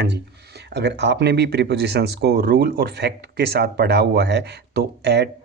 हाँ जी, अगर आपने भी प्रीपोजिशंस को रूल और फैक्ट के साथ पढ़ा हुआ है तो at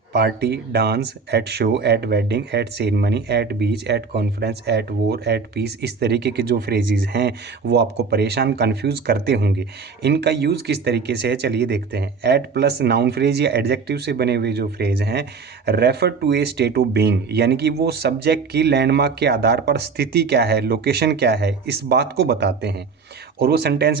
party, dance, at show, at wedding, at ceremony, at beach, at conference, at war, at peace, इस तरीके के जो फ्रेजेस हैं वो आपको परेशान कन्फ्यूज़ करते होंगे। इनका यूज़ किस तरीके से है चलिए देखते हैं। एट प्लस नाउन फ्रेज या एडजेक्टिव से बने हुए जो फ्रेज हैं refer to a state of being, यानी कि वो सब्जेक्ट की लैंडमार्क के आधार पर स्थिति क्या है, लोकेशन क्या है, इस बात को बताते हैं। और वो सेंटेंस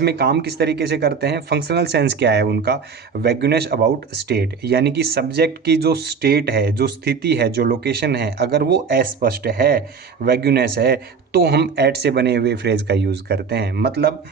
में काम किस तरीके से करते हैं, फंक्शनल सेंस क्या है उनका, वैग्यूनेस अबाउट स्टेट, यानी कि सब्जेक्ट की जो स्टेट है, जो स्थिति है, जो लोकेशन है, अगर वो अस्पष्ट है, वैग्यूनेस है, तो हम एट से बने हुए फ्रेज का यूज़ करते हैं। मतलब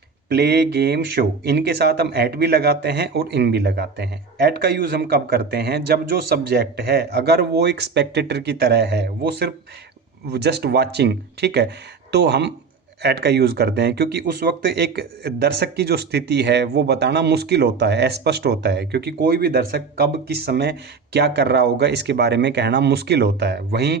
प्ले, गेम, शो, इनके साथ हम एट भी लगाते हैं और इन भी लगाते हैं। एट का यूज़ हम कब करते हैं, जब जो सब्जेक्ट है अगर वो एक स्पेक्टेटर की तरह है, वो सिर्फ जस्ट वाचिंग, ठीक है, तो हम ऐड का यूज़ करते हैं, क्योंकि उस वक्त एक दर्शक की जो स्थिति है वो बताना मुश्किल होता है, अस्पष्ट होता है, क्योंकि कोई भी दर्शक कब किस समय क्या कर रहा होगा इसके बारे में कहना मुश्किल होता है। वहीं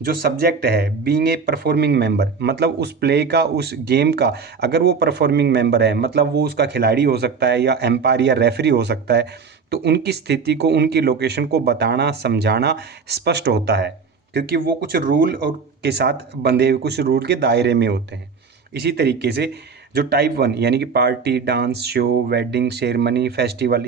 जो सब्जेक्ट है बीइंग ए परफॉर्मिंग मेंबर, मतलब उस प्ले का, उस गेम का अगर वो परफॉर्मिंग मेंबर है, मतलब वो उसका खिलाड़ी हो सकता है या एम्पायर या रेफरी हो सकता है, तो उनकी स्थिति को, उनकी लोकेशन को बताना, समझाना स्पष्ट होता है, क्योंकि वो कुछ रूल और के साथ बंधे हुए, कुछ रूल के दायरे में होते हैं। इसी तरीके से जो टाइप 1 यानी कि party, dance, show, wedding, ceremony, festival,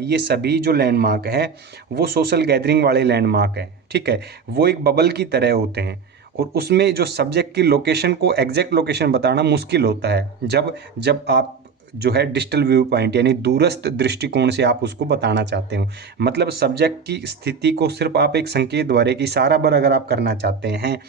ये सभी जो लैंडमार्क हैं वो सोशल गैदरिंग वाले लैंडमार्क हैं, ठीक है। वो एक बबल की तरह होते हैं और उसमें जो सब्जेक्ट की लोकेशन को, एग्जैक्ट लोकेशन बताना मुश्किल होता है, जब जब आप जो है डिजिटल व्यू पॉइंट यानी दूरस्थ दृष्टिकोण से आप उसको बताना चाहते हो। मतलब सब्जेक्ट की स्थिति को सिर्फ आप एक संकेत द्वारा, एक इशारा पर अगर आप करना चाहते हैं,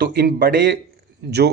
तो इन बड़े जो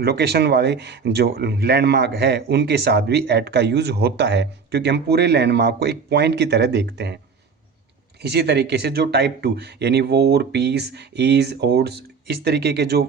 लोकेशन वाले जो लैंडमार्क है उनके साथ भी एट का यूज़ होता है, क्योंकि हम पूरे लैंडमार्क को एक पॉइंट की तरह देखते हैं। इसी तरीके से जो टाइप 2 यानी वोर, पीस, ईज, ओड्स, इस तरीके के जो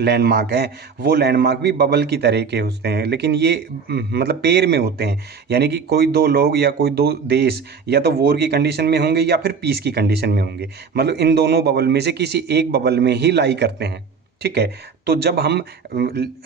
लैंडमार्क हैं वो लैंडमार्क भी बबल की तरह के होते हैं, लेकिन ये मतलब पेयर में होते हैं, यानी कि कोई दो लोग या कोई दो देश या तो वॉर की कंडीशन में होंगे या फिर पीस की कंडीशन में होंगे, मतलब इन दोनों बबल में से किसी एक बबल में ही लाई करते हैं, ठीक है। तो जब हम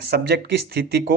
सब्जेक्ट की स्थिति को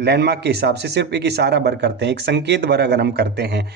लैंडमार्क के हिसाब से सिर्फ एक इशारा भर करते हैं, एक संकेत भर अगर हम करते हैं,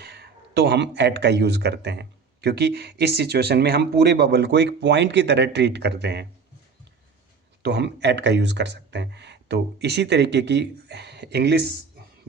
तो हम एट का यूज़ करते हैं, क्योंकि इस सिचुएशन में हम पूरे बबल को एक पॉइंट की तरह ट्रीट करते हैं, तो हम एट का यूज़ कर सकते हैं। तो इसी तरीके की इंग्लिश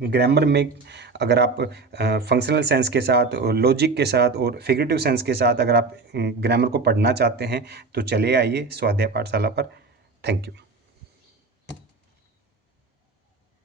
ग्रामर में अगर आप फंक्शनल सेंस के साथ, लॉजिक के साथ और फिगरेटिव सेंस के साथ अगर आप ग्रामर को पढ़ना चाहते हैं तो चले आइए स्वाध्याय पाठशाला पर। Thank you.